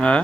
হ্যাঁ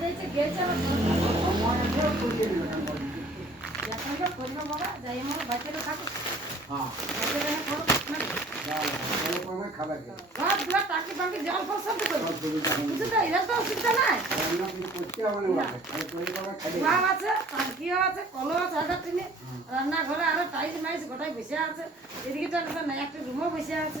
রান্নাঘরে আরো টাইস মাইস গোটাই বসে আছে, এদিকে তো একটা রুমও বসে আছে।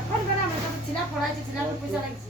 এখন কেন আমার ছিলা পড়াইছে, ছিলা পয়সা লাগছে।